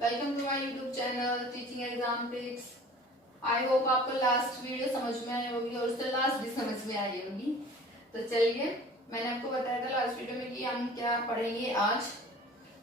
Welcome to my YouTube channel teaching exam tricks. I hope आपको last video समझ में आई होगी और उससे लास्ट भी समझ में आई होगी। तो चलिए, मैंने आपको बताया था लास्ट वीडियो में कि हम क्या पढ़ेंगे आज।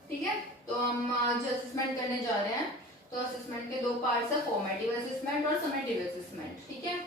ठीक है, तो हम आज असेसमेंट करने जा रहे हैं। तो असेसमेंट के दो पार्ट्स है, फॉर्मेटिव असेसमेंट और समेटिव असेसमेंट। ठीक है,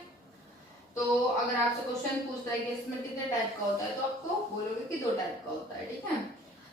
तो अगर आपसे क्वेश्चन पूछता है कि इसमें कितने टाइप का होता है तो आपको बोलोगे कि दो टाइप का होता है। ठीक है,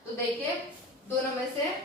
तो देखिए दोनों में से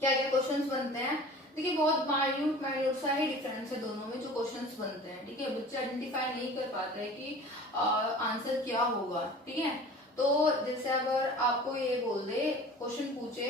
क्या क्या क्वेश्चंस बनते हैं। देखिए बहुत माइन्यूट सा ही डिफरेंस है दोनों में जो क्वेश्चंस बनते हैं। ठीक है, बच्चे आइडेंटिफाई नहीं कर पाते हैं कि आंसर क्या होगा। ठीक है, तो जैसे अगर आपको ये बोल दे, क्वेश्चन पूछे,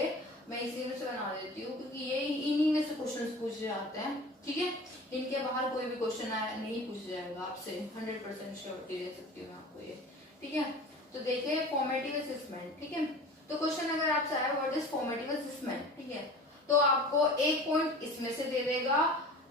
मैं इसी में से बना देती हूँ क्योंकि ये इन्हीं में से क्वेश्चन पूछे जाते हैं। ठीक है, इनके बाहर कोई भी क्वेश्चन नहीं पूछा जाएगा आपसे, 100% श्योरिटी दे सकती हूँ मैं आपको ये। ठीक है, तो देखिए फॉर्मेटिव असेसमेंट। ठीक है, तो क्वेश्चन अगर आपसे आया व्हाट इज फॉर्मेटिव असेसमेंट, ठीक है, तो आपको 1 पॉइंट इसमें से दे देगा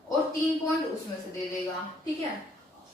और 3 पॉइंट उसमें से दे देगा। ठीक है,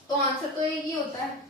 तो आंसर तो एक ही होता है,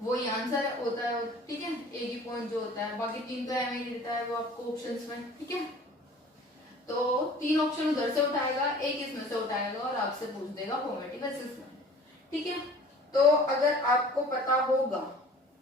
वही आंसर होता है। ठीक है, एक ही पॉइंट जो होता है, बाकी 3 तो एम ही देता है वो आपको ऑप्शंस में। ठीक है, तो 3 ऑप्शन उधर से उठाएगा, एक इसमें से उठाएगा और आपसे पूछ देगा फॉर्मेटिव असेसमेंट। ठीक है, तो अगर आपको पता होगा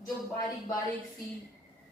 जो बारीक बारीक सी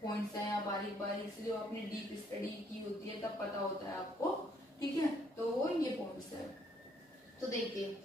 पॉइंट्स हैं या बारीक बारीक से जो आपने डीप स्टडी की होती है तब पता होता है आपको। ठीक है, तो वो ये पॉइंट्स है। तो देखिए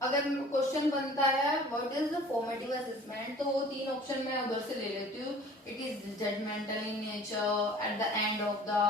अगर क्वेश्चन बनता है what is the formative assessment, तो वो 3 ऑप्शन मैं उधर से ले लेती हूँ। It is judgmental in nature, at the end of the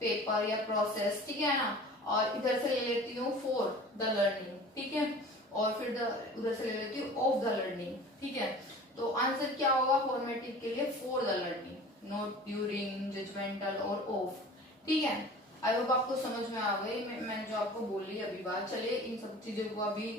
paper या प्रोसेस। ठीक है ना, और इधर से ले लेती हूँ फॉर द लर्निंग। ठीक है, और फिर उधर से ले लेती हूँ ऑफ द लर्निंग। ठीक है, तो आंसर क्या होगा फॉर्मेटिव के लिए, for the learning, not during, judgmental और ऑफ। ठीक है, आई होप आपको समझ में आ गई मैंने जो आपको बोली अभी बात। चलिए इन सब चीजों को अभी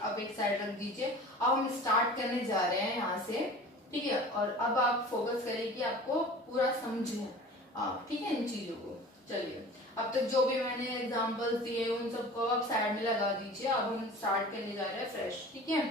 अब एक साइड रख दीजिए। अब हम स्टार्ट करने जा रहे हैं यहाँ से। ठीक है, और अब आप फोकस करिए कि आपको पूरा समझे आप। ठीक है, इन चीजों को। चलिए अब तक जो भी मैंने एग्जाम्पल्स दिए उन सबको आप साइड में लगा दीजिए। अब हम स्टार्ट करने जा रहे हैं फ्रेश। ठीक है,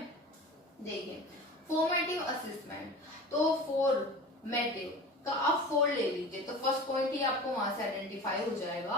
देखिए फॉर्मेटिव असेसमेंट, तो फॉर्मेटिव का आप फोर ले लीजिए तो फर्स्ट पॉइंट ही आपको वहां से आइडेंटिफाई हो जाएगा,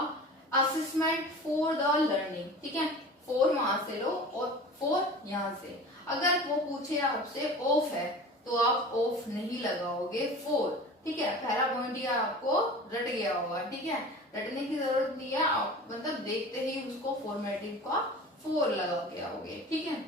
असेसमेंट फॉर द लर्निंग। ठीक है, फोर वहां से लो और फोर यहाँ से। अगर वो पूछे आपसे ऑफ है तो आप ऑफ नहीं लगाओगे, फोर। ठीक है, पहला पॉइंट ही आपको रट गया होगा। ठीक है, रटने की जरूरत नहीं है, आप मतलब देखते ही उसको फॉर्मेटिव का फोर लगा के आओगे। ठीक है,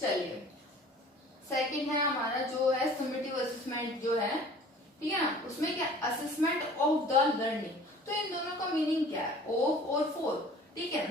चलिए सेकंड है हमारा जो है समेटिव असेसमेंट जो है। ठीक है ना, उसमें क्या असेसमेंट ऑफ द लर्निंग। तो इन दोनों का मीनिंग क्या है, ऑफ और फॉर। ठीक है,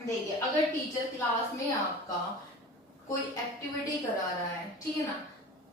देखिए अगर टीचर क्लास में आपका कोई एक्टिविटी करा रहा है, ठीक है ना,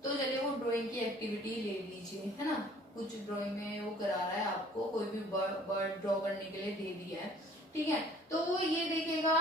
तो चलिए वो ड्राइंग की एक्टिविटी ले लीजिए, है ना, कुछ ड्राइंग में वो करा रहा है आपको, कोई भी बर्ड ड्रॉ करने के लिए दे दिया है। ठीक है, तो वो ये देखेगा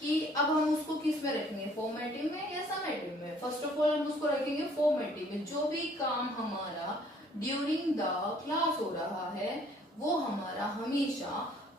कि अब हम उसको किस में रखेंगे, फॉर्मेटिव में या समेटिव में। फर्स्ट ऑफ ऑल हम उसको रखेंगे फॉर्मेटिव में। जो भी काम हमारा ड्यूरिंग द क्लास हो रहा है वो हमारा हमेशा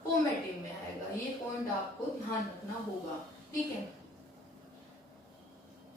फॉर्मेटिव में आएगा। ये पॉइंट आपको ध्यान रखना होगा। ठीक है,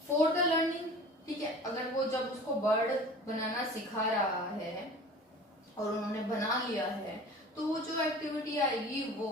फॉर द लर्निंग, ठीक है, अगर वो जब उसको बर्ड बनाना सिखा रहा है और उन्होंने बना लिया है तो वो जो एक्टिविटी आएगी वो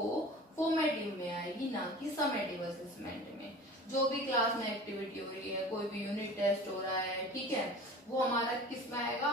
फॉर्मेटिव में आएगी, ना कि समेटिव असेसमेंट में। जो भी क्लास में एक्टिविटी हो रही है, कोई भी यूनिट टेस्ट हो रहा है, ठीक है, वो हमारा किस में आएगा,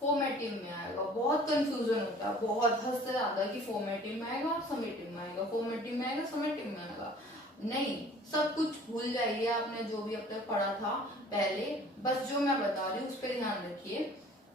फॉर्मेटिव में आएगा। बहुत कंफ्यूजन होता है, बहुत हद से ज्यादा, कि फॉर्मेटिव में आएगा समेटिव में आएगा, फॉर्मेटिव में आएगा समेटिव में आएगा। नहीं, सब कुछ भूल जाइए आपने जो भी अब तक पढ़ा था पहले, बस जो मैं बता रही हूँ उस पर ध्यान रखिए।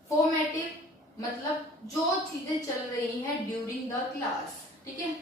फॉर्मेटिव मतलब जो चीजें चल रही हैं ड्यूरिंग द क्लास। ठीक है,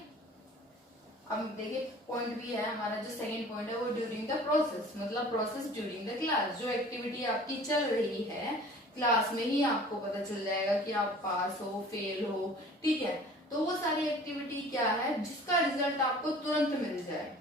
अब देखिए पॉइंट भी है हमारा, जो सेकंड पॉइंट है वो ड्यूरिंग द प्रोसेस, मतलब प्रोसेस ड्यूरिंग द क्लास। जो एक्टिविटी आपकी चल रही है क्लास में ही आपको पता चल जाएगा कि आप पास हो फेल हो। ठीक है, तो वो सारी एक्टिविटी क्या है जिसका रिजल्ट आपको तुरंत मिल जाए।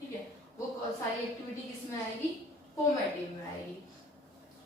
ठीक है, वो सारी एक्टिविटी किस में आएगी, फॉर्मेटिव में आएगी।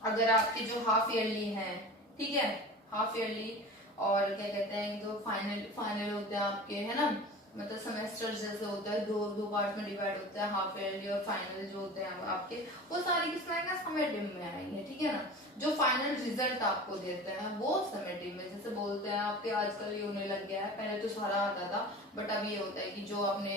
अगर आपके जो हाफ ईयरली है, ठीक है, हाफ ईयरली और क्या कहते हैं जो फाइनल होते हैं आपके, है ना, मतलब सेमेस्टर जैसे होता है, दो दो पार्ट में डिवाइड होता है, हाफ ईयरली और फाइनल जो होते हैं आपके, वो सारे किस में आएंगे, समेटिव में आएंगे, ठीक है ना। जो फाइनल रिजल्ट आपको देते हैं वो समेटिव में, जैसे बोलते हैं आपके आजकल ये होने लग गया है, पहले तो सारा आता था, बट अब ये होता है कि जो आपने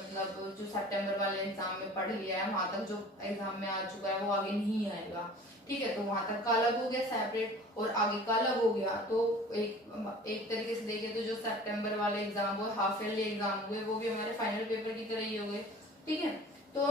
मतलब जो सितंबर वाले एग्जाम में पढ़ लिया है वहां तक जो एग्जाम में आ चुका है वो आगे नहीं आएगा, ठीक है। तो वहां तक का अलग हो गया सेपरेट, और आगे का अलग हो गया। तो एक तरीके से देखें तो जो सितंबर वाले एग्जाम हुए, हाफ ईयरली एग्जाम हुए, वो भी हमारे फाइनल पेपर की तरह ही हो गए, ठीक है। तो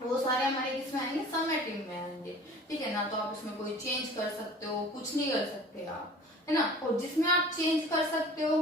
वो सारे हमारे किसमें आएंगे, समेटिव में आएंगे, ठीक है ना। तो आप इसमें कोई चेंज कर सकते हो, कुछ नहीं कर सकते आप, है ना। और जिसमें आप चेंज कर सकते हो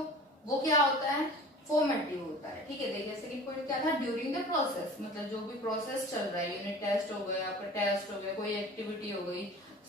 वो क्या होता है, फॉर्मेटिव होता है, ठीक है। देखिए सेकंड पॉइंट क्या था, ड्यूरिंग द प्रोसेस, मतलब जो भी प्रोसेस चल रहा है, यूनिट टेस्ट हो गया, आपका टेस्ट हो गया, कोई एक्टिविटी हो गई,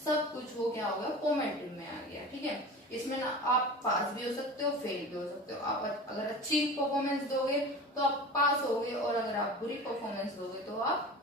सब कुछ वो क्या हो गया, फॉर्मेटिव में आ गया, ठीक है। इसमें ना आप पास भी हो सकते हो, फेल भी हो सकते हो। आप अगर अच्छी परफॉर्मेंस दोगे तो आप पास होगे, और अगर आप बुरी परफॉर्मेंस दोगे तो आप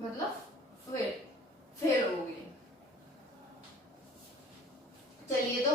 मतलब फेल होगे। चलिए तो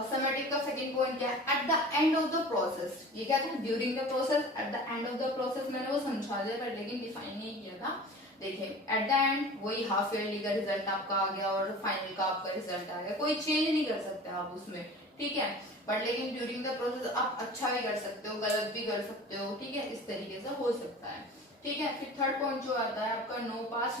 समेटिव का सेकंड पॉइंट क्या है, eight the end of the process. ये क्या था, during the process, eight the end of the process मैंने वो समझा दिया पर लेकिन डिफाइन नहीं किया था। देखिए एट द एंड वही हाफ ईयरली का रिजल्ट आपका आ गया और फाइनल का आपका रिजल्ट आ गया, कोई चेंज नहीं कर सकते आप उसमें, ठीक है। बट लेकिन ड्यूरिंग द प्रोसेस आप अच्छा भी कर सकते हो, गलत भी कर सकते हो, ठीक है, इस तरीके से हो सकता है, ठीक है। फिर थर्ड पॉइंट जो आता है आपका, नो पास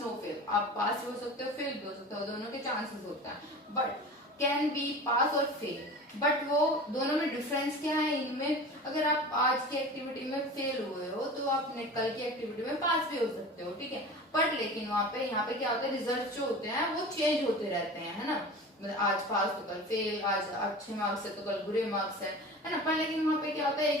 नो फेल। आप पास भी हो सकते हो, फेल भी हो सकते हो, दोनों के चांसेस होता है, बट कैन बी पास और फेल। बट वो दोनों में डिफरेंस क्या है इनमें, अगर आप आज की एक्टिविटी में फेल हुए हो तो आप कल की एक्टिविटी में पास भी हो सकते हो, ठीक है। बट लेकिन वहां पे यहाँ पे क्या होता है, रिजल्ट जो होते हैं वो चेंज होते रहते हैं, है ना। मतलब आज पास तो कल फेल, आज अच्छे मार्क्स है तो कल बुरे मार्क्स है ना। पर लेकिन वहां पे क्या होता है, एक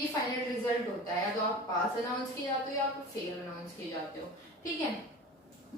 ही फाइनल रिजल्ट होता है, या तो आप पास अनाउंस किए जाते हो या आप फेल अनाउंस किए जाते हो, ठीक है।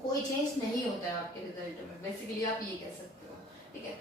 कोई चेंज नहीं होता है आपके रिजल्ट में, बेसिकली आप ये कह सकते हो, ठीक है।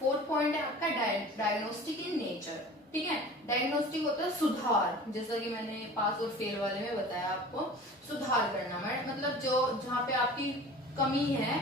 फोर्थ पॉइंट है आपका डायग्नोस्टिक इन नेचर, ठीक है। डायग्नोस्टिक होता है सुधार, जैसा कि मैंने पास और फेल वाले में बताया आपको, सुधार करना मतलब जो जहाँ पे आपकी कमी है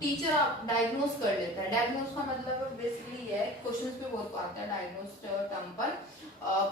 टीचर आप डायग्नोस कर लेता है। डायग्नोस का मतलब बेसिकली है, क्वेश्चंस पे बहुत आता है डायग्नोस टर्म पर,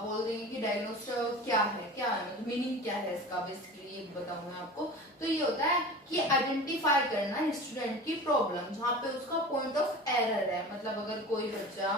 बोल देंगे कि डायग्नोस क्या है, मतलब मीनिंग क्या है इसका, बेसिकली ये बताऊंगा आपको। तो ये होता है कि आइडेंटिफाई करना स्टूडेंट की प्रॉब्लम, जहाँ पे उसका पॉइंट ऑफ एरर है। मतलब अगर कोई बच्चा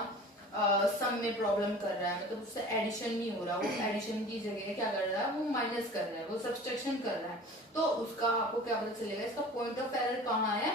सम में प्रॉब्लम कर रहा है, मतलब उससे एडिशन नहीं हो रहा, वो एडिशन की जगह क्या कर रहा है, वो माइनस कर रहा है, वो सब्सट्रैक्शन कर रहा है, तो उसका आपको क्या पता चलेगा, इसका पॉइंट ऑफ एरर कहाँ है,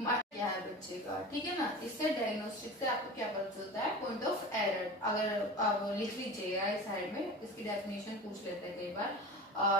क्या है बच्चे का, ठीक है ना। इससे डायग्नोस्टिक से आपको क्या पता चलता है, पॉइंट ऑफ एरर। अगर आप लिख लीजिएगा इस साइड में, इसकी डेफिनेशन पूछ लेते हैं कई बार।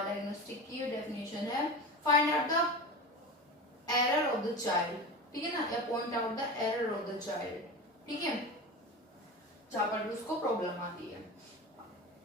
डायग्नोस्टिक की डेफिनेशन है, find out the error of the child, ठीक है ना, या point out the error of the child, ठीक है, जहां पर भी उसको प्रॉब्लम आती है।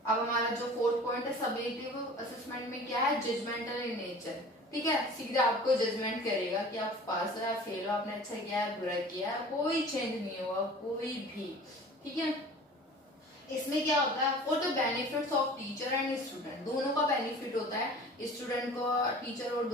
अब हमारा जो फोर्थ पॉइंट है, समेटिव असेसमेंट में क्या है, जजमेंटल इन नेचर, ठीक है। सीधा आपको जजमेंट करेगा कि आप पास हो या फेल हो, आपने अच्छा किया है बुरा किया है, कोई चेंज नहीं होगा कोई भी, ठीक है। इसमें क्या होता है, for the benefits of teacher and student, दोनों का बेनिफिट होता है, स्टूडेंट को, टीचर और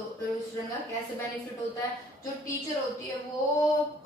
स्टूडेंट का कैसे बेनिफिट होता है। जो टीचर होती है वो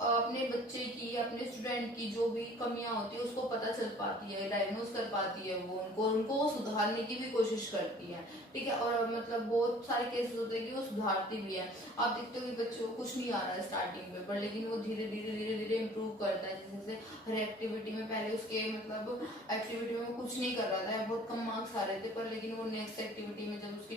अपने बच्चे की, अपने स्टूडेंट की जो भी कमियां होती है उसको पता चल पाती है, डायग्नोज कर पाती है, वो उनको सुधारने की भी कोशिश करती है, ठीक है। और मतलब बहुत सारे केसेस होते हैं कि वो सुधारती भी है। आप देखते हो कि बच्चों को कुछ नहीं आ रहा है स्टार्टिंग में, पर लेकिन वो धीरे धीरे इम्प्रूव करता है। जैसे हर एक्टिविटी में पहले उसके मतलब एक्टिविटी में कुछ नहीं कर रहा था, बहुत कम मार्क्स आ रहे थे, पर लेकिन वो नेक्स्ट एक्टिविटी में जब उसके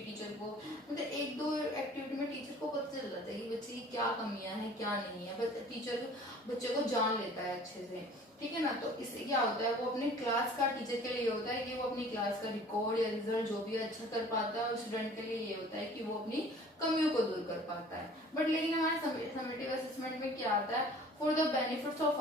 टीचर को मतलब एक दो एक्टिविटी में टीचर को पता चल जाता है कि बच्चे की क्या कमियां हैं क्या नहीं है, बस टीचर बच्चे को जान लेता है अच्छे से, ठीक है ना। तो इससे क्या होता है, वो अपने क्लास का, टीचर के लिए होता है कि वो अपनी क्लास का रिकॉर्ड या रिजल्ट जो भी अच्छा कर पाता है, और स्टूडेंट के लिए ये होता है कि वो अपनी कमियों को दूर कर पाता है। बट लेकिन हमारे समेटिव असेसमेंट में क्या आता है, for the benefits of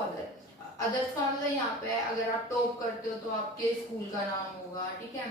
others का मतलब यहाँ पे अगर आप टॉप करते हो तो आपके स्कूल का नाम होगा, ठीक है,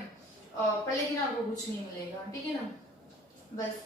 पर लेकिन आपको कुछ नहीं मिलेगा, ठीक है ना। बस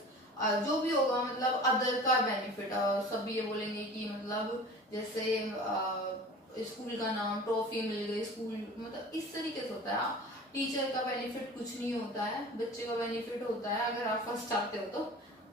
जो भी होगा मतलब अदर का बेनिफिट, सब ये बोलेंगे कि मतलब जैसे स्कूल का नाम, ट्रॉफी मिल गई स्कूल, मतलब इस तरीके से होता है। टीचर का बेनिफिट कुछ नहीं होता है, बच्चे का बेनिफिट होता है अगर आप फर्स्ट आते हो तो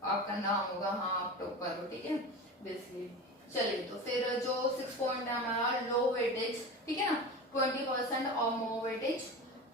आपका नाम होगा, हाँ आप टॉपर हो, ठीक है, बेसिकली। चलिए तो फिर जो 6 पॉइंट है हमारा, लो वेटेज, ठीक है ना, 20% और मोर वेटेज,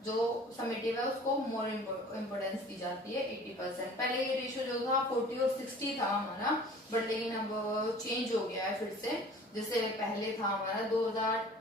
जो समेटिव है उसको मोर इम्पोर्टेंस दी जाती है 80%। पहले ये रेशियो जो था 40 और 60 था हमारा, बट लेकिन अब चेंज हो गया है फिर से। जैसे पहले था हमारा 2000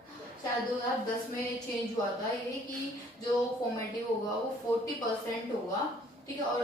शायद 2010 में चेंज हुआ था ये कि जो फॉर्मेटिव होगा वो 40% होगा, ठीक है, और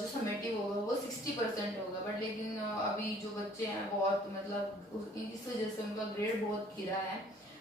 जो समेटिव होगा वो 60% होगा। बट लेकिन अभी जो बच्चे हैं बहुत मतलब इस वजह से उनका ग्रेड बहुत गिरा है।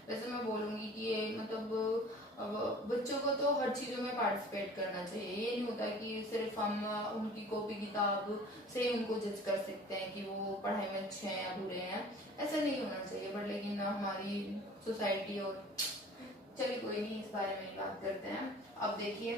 वैसे मैं बोलूंगी कि ये मतलब अब बच्चों को तो हर चीजों में पार्टिसिपेट करना चाहिए। ये नहीं होता कि सिर्फ हम उनकी कॉपी किताब से उनको जज कर सकते हैं कि वो पढ़ाई में अच्छे हैं या बुरे हैं, ऐसा नहीं होना चाहिए। बट लेकिन हमारी सोसाइटी और चलिए कोई नहीं, इस बारे में बात करते हैं। अब देखिए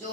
जो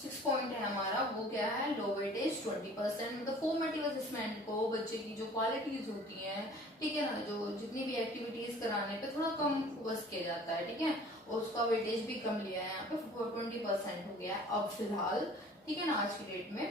6 पॉइंट है हमारा वो क्या है, लो वेटेज 20%। मतलब फॉर्मेटिव असेसमेंट को बच्चे की जो क्वालिटीज होती हैं, ठीक है ना, जो जितनी भी एक्टिविटीज कराने पे थोड़ा कम फोकस किया जाता है, ठीक है, और उसका वेटेज भी कम लिया है यहाँ पे 20% हो गया है अब फिलहाल, ठीक है ना, आज की डेट में।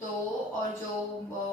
तो और जो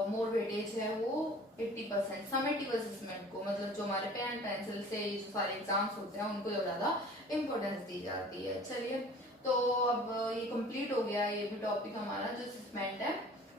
मोर वेटेज है वो 80% समेटिव असेसमेंट को, मतलब जो हमारे पेन एंड पेंसिल से जो सारे एग्जाम्स होते हैं उनको ज्यादा इम्पोर्टेंस दी जाती है। चलिए, तो अब ये कंप्लीट हो गया ये भी टॉपिक हमारा जो असेसमेंट है,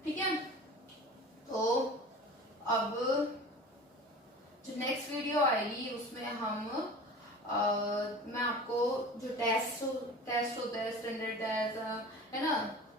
ठीक है। तो अब जो नेक्स्ट वीडियो आएगी उसमें हम मैं आपको जो टेस्ट होता है, स्टैंडर्ड टेस्ट है ना,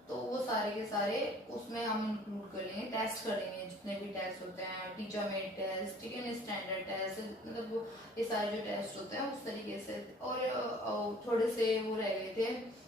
तो वो सारे के सारे उसमें हम इंक्लूड कर लेंगे, टेस्ट करेंगे जितने भी टेस्ट होते हैं, टीचर मेड टेस्ट, ठीक है, स्टैंडर्ड टेस्ट, मतलब ये सारे जो टेस्ट होते हैं उस तरीके से। और थोड़े से वो रह गए थे,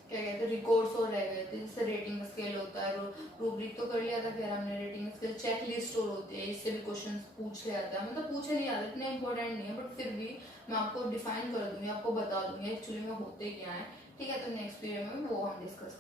क्या कहते हैं, रिकॉर्ड्स और रह गए थे, जैसे रेटिंग स्केल होता है, रूब्रिक तो कर लिया था खैर हमने, रेटिंग स्केल, चेक लिस्ट और होती है, इससे भी क्वेश्चन पूछ लिया था, मतलब पूछे नहीं आते, इतने इंपॉर्टेंट नहीं है, बट फिर भी मैं आपको डिफाइन कर दूंगी, आपको बता दूंगी एक्चुअली में होते क्या है, ठीक है। तो नेक्स्ट वीडियो में वो हम डिस्कस